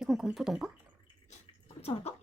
이건 건포도인가? 그렇지 않을까?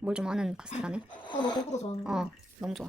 뭘 좀 아는 카스테라네. 너 건포도 좋아하는 너무 좋아.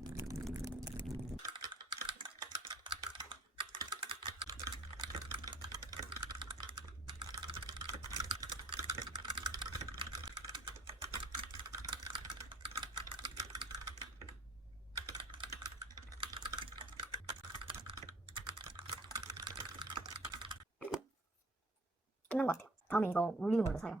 끝난 것 같아요. 다음에 이거 울리는 걸로 사요.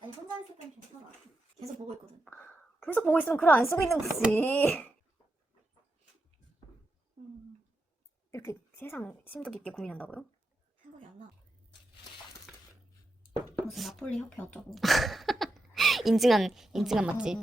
아니 혼자 했을 땐 괜찮아. 계속 보고 있거든. 계속 보고 있으면 글 안 쓰고 있는 거지. 이렇게 세상 심도 깊게 고민한다고요? 생각이 안 나. 무슨 나폴리 협회 어쩌고. 인증한 맛집.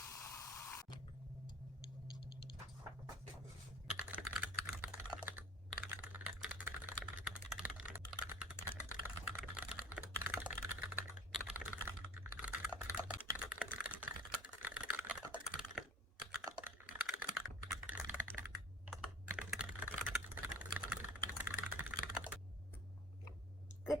끝.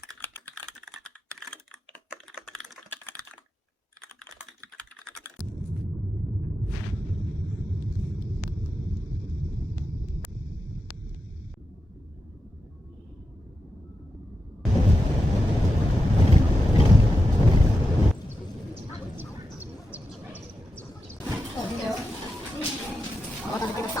맞아, 느꼈어.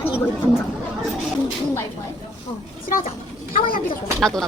아니 이거 감자. 구운 말 좋아해? 싫어하지 않아. 하와이안 피자 좋아해. 나도.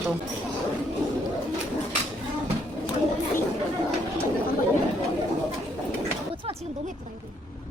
차 지금 너무 예쁘다 여기.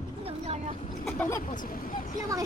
예쁜 게 언제 아니야? 너무 예뻐 지금. 시야방에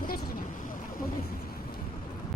모델 수준이야. 모델 수준.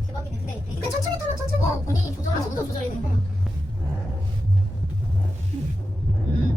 대박이네. 근데 천천히 타면 천천히. 본인이 조절해서 속도 조절이 되는 거야.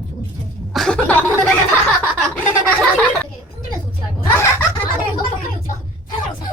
조금 주차해. 이렇게 흔들면서 웃지 말고. 네, 너무 격하게 웃지 마. 살살 웃어.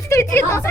진짜 미치겠다.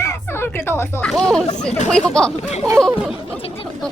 그래 나 왔어. 오 씨. 이거 봐. 오. 잼잼 웃어.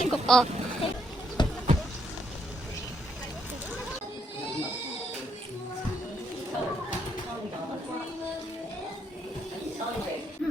이거 봐.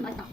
맛있다.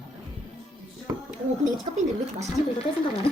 오 근데 이거 커피인데 왜 이렇게 맛있지? 이거 뺄 생각을 안 해.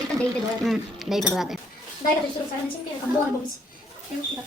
일단 내 입에 넣어야 돼. 내 입에 넣어야 돼. 나이가 들수록 자연의 신비를 감동하는 법이지. 배고프다.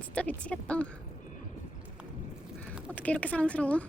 진짜 미치겠다. 어떻게 이렇게 사랑스러워?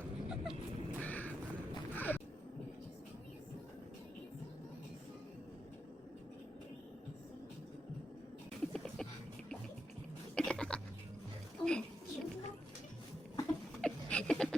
아니,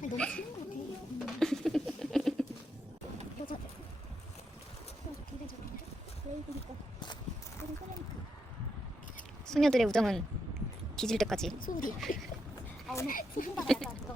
너무 쉬운 것 같아. 여자 되게 좋은데? 레이브니까 되게 꺼내니까 소녀들의 우정은 뒤질 때까지. 소울이 아 오늘 소금 받아야 거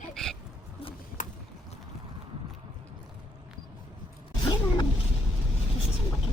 얘는 시즌 같아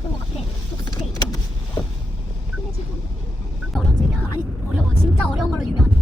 그런 거 같아 독스테이 근데 지금 어려운 책이야 아니 어려워 진짜 어려운 걸로 유명하대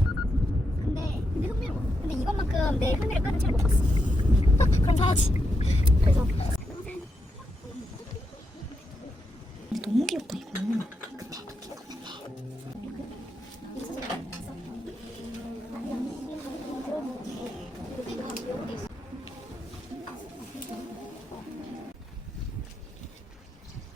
근데 흥미로워 근데 이것만큼 내 흥미를 끄는 책을 못 봤어 그럼 사야지 그래서 너무 귀엽다 이거.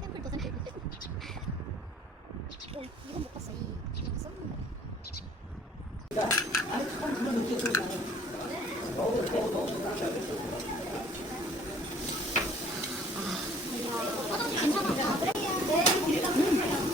샘플도 샘플 이건 못 봤어 이 썼는데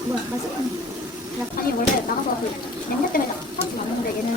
뭐야 맛있다 아니 원래 나가서 그 냄새 때문에 사지 않는데 얘는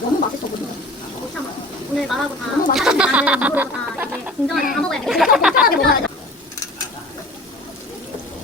너무 맛있어 보이네 못 참아 오늘 말하고 다 너무 맛있는데 나는 이거로 다 이게 공정하게 다 먹어야 돼 공정하게 먹어야 돼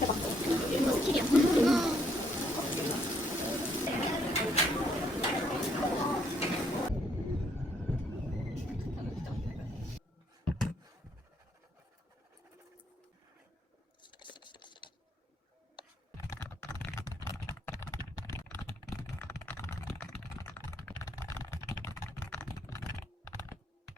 대박 이거 스킬이야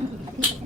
그러니까